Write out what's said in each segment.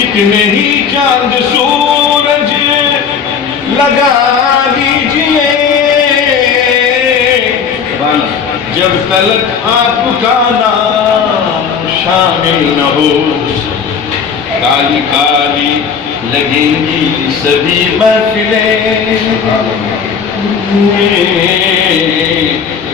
کتنے ہی چاند سورج لگا دیجئے، جب تلک آپ کا نام شامل نہ ہو، کالی کالی لگیں گی سبھی محفلیں،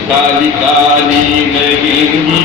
کالی کالی لگیں گی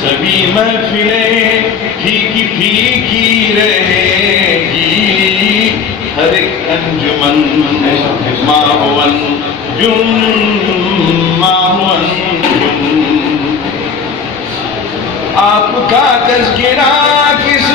سبھی محفلیں، پھیکی پھیکی رہے گی ہر ایک انجمن، ماہو انجم ماہو انجم۔ آپ کا تذکرہ کس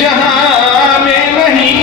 جہاں میں نہیں،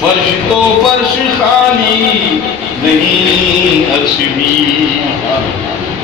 فرش تو فرش خالی نہیں، عرش بھی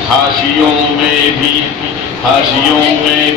حاشیوں میں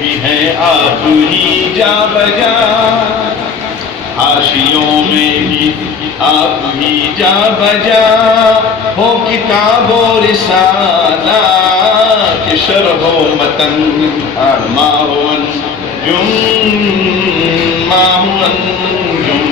بھی ہے آپ ہی جا بجا، حاشیوں میں بھی آپ ہی جا بجا، ہو کتاب و رسالہ کے شرح و متن، ماہو انجم ماہو انجم۔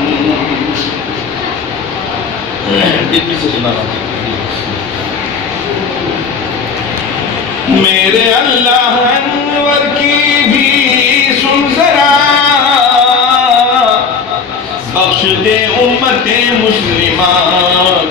اتنی سے سنا رہا ہوں۔ میرے اللہ انور کی بھی سن ذرا، بخش دے امت مسلمہ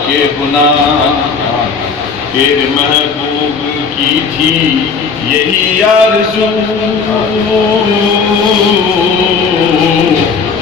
کے گناہ، تیرے محبوب کی تھی یہی آرزو،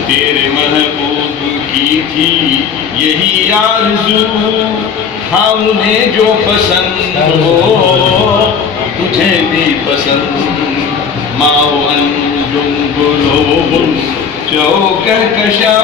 تیرے محبوب کی تھی یہی آرزو، ہاں انہیں جو پسند ہو تجھے بھی پسند، ماہو انجم گلوبن چوکر کشا،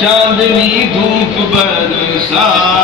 چاندنی دھوپ برسات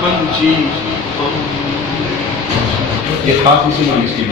پنچھی۔ یہ خاص اسی مجلس کی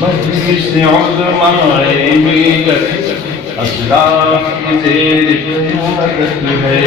مجلس عظمائے ملت اسلاف کی زیر حکومت ہے،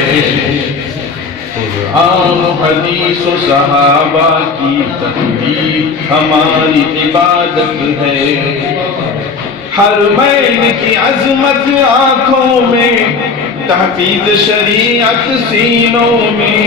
قرآن و حدیث و صحابہ کی تقلید ہماری عبادت ہے، حرمین کی عظمت آنکھوں میں، تحفیظ شریعت سینوں میں،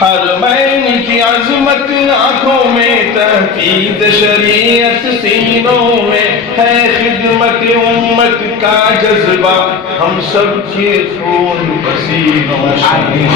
حرمین کی عظمت آنکھوں میں، تحفیظ شریعت سینوں میں، ہے خدمت امت کا جذبہ ہم سب کے خون پسینوں میں،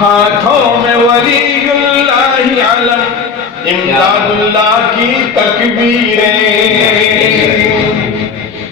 ہاتھوں میں ولی اللہ علم، امداد اللہ کی تکبیریں،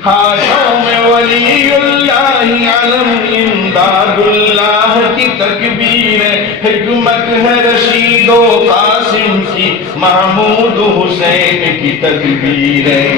ہاتھوں میں ولی اللہ علم، امداد اللہ کی تکبیریں، حکمت ہے رشید و قاسم کی، محمود حسین کی تکبیریں،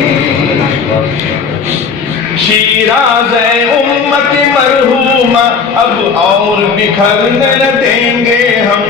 شیراز امت مرحومہ اب اور بکھرنے نہ دیں گے ہم،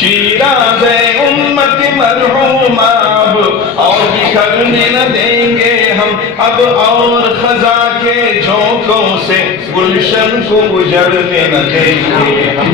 شیراز امت مرحومہ اب اور بکھرنے نہ دیں گے ہم، اب اور خزاں کے جھونکوں سے گلشن کو اجڑنے نہ دیں گے ہم،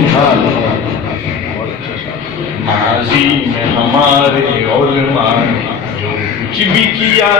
ماضی میں ہمارے علماء نے جو کچھ بھی کیا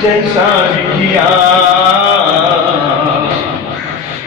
جیسا بھی کیا،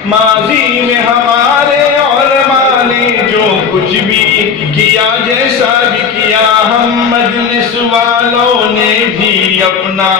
ماضی میں ہمارے علماء نے جو کچھ بھی کیا جیسا بھی کیا، ہم مجلس والوں نے بھی اپنا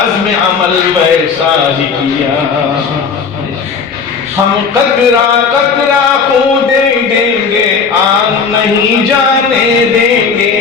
عزم عمل ویسا ہی کیا، ہم قطرہ قطرہ خون دے دیں گے آگ نہیں جانے دیں گے،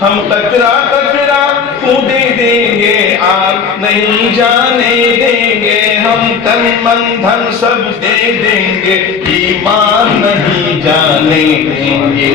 ہم قطرہ قطرہ خون دے دیں گے آگ نہیں جانے دیں گے، ہم تن من دھن سب دے دیں گے ایمان نہیں جانے دیں گے،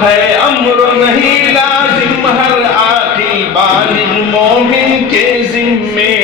ہے امر نہیں لازم ہر عاقل بالغ مومن کے ذمے،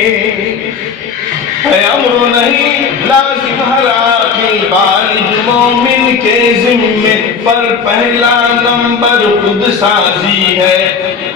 ہے امر نہیں لازم ہر عاقل بالغ مومن کے ذمے، پر پہلا نمبر خود سازی ہے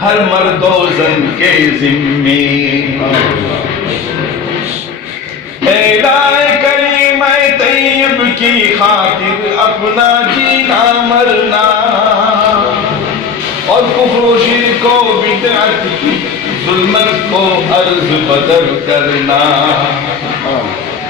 ہر مرد و زن کے ذمے، اعلاء کلمہ میں طیب کی خاطر اپنا جینا مرنا، اور کفر و شرک و بدعت کی ظلمت کو عرض بدر کرنا۔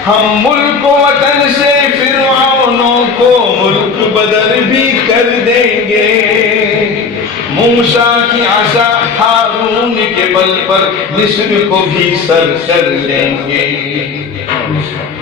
ہم ملک و وطن سے فرعونوں کو ملک بدر بھی کر دیں گے، موسیٰ کی عصا ہارون کے بل پر مصر کو بھی سر کر لیں گے۔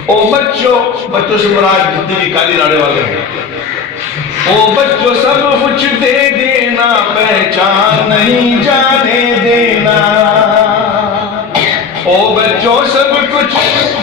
او بچوں سے مراد جتنی بھی کالی لاڑے والے ہیں، او بچوں سب کچھ دے دینا، پہچان نہیں جانے دینا۔ او بچوں سب کچھ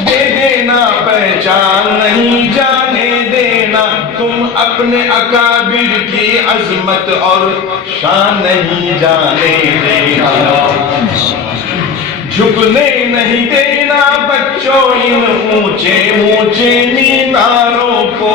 دے دینا، پہچان نہیں جانے دینا، تم اپنے اکابر کی عظمت اور شان نہیں جانے دینا۔ جھکنے نہیں دینا بچوں ان اونچے اونچے میناروں کو،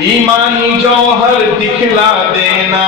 ایمانی جوہر دکھلا دینا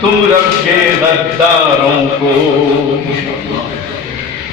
تم رب کے غداروں کو۔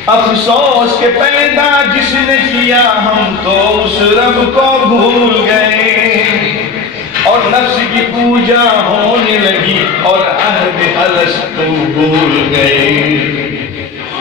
افسوس کے پیدا جس نے کیا، ہم تو اس رب کو بھول گئے، اور نفس کی پوجا ہونے لگی اور عہد الستو بھول گئے۔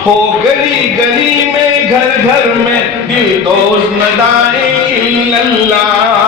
ہو گلی گلی میں گھر گھر میں دل دوز ندائے الا اللہ،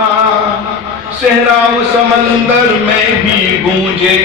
صحرا و سمندر میں بھی گونجے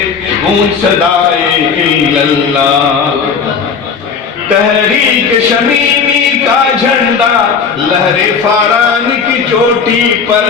گونج صدائے الا اللہ۔ تحریک شمیمی کا جھنڈا لہرے فاران کی چوٹی پر،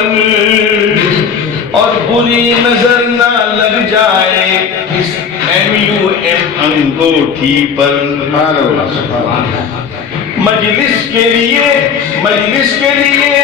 اور بری نظر نہ لگ جائے اس MUM انگوٹھی پر۔ مجلس کے لیے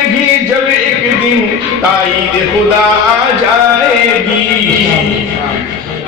بھی جب ایک دن تائید خدا آ جائے گی،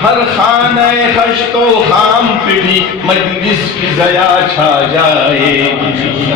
ہر خانہ خشت و خام پہ بھی مجلس کی ضیا چھا جائے گی۔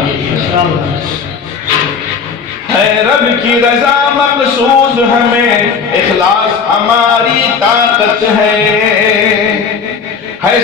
ہے رب کی رضا مقصود ہمیں، اخلاص ہماری طاقت ہے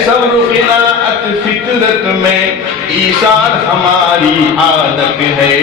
صبر و قناعت فطرت میں، ایثار ہماری عادت ہے۔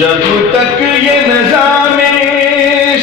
جب تک یہ نظام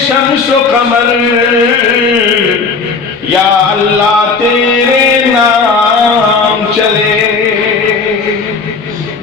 شمس و قمر یا اللہ تیرے نام چلے،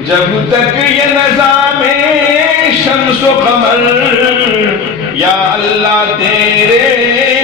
جب تک یہ نظام شمس و قمر یا اللہ تیرے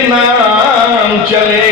نام چلے،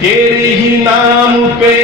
تیرے ہی نام پہ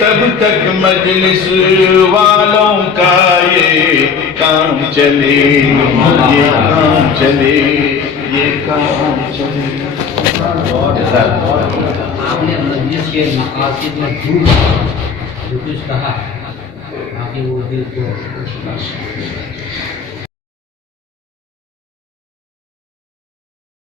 تب تک مجلس والوں کا یہ کام چلے، یہ کام چلے، یہ کام چلے۔ آپ نے مجلس کے مقاصد میں جو کچھ کہا ہے، باقی وہ دل کو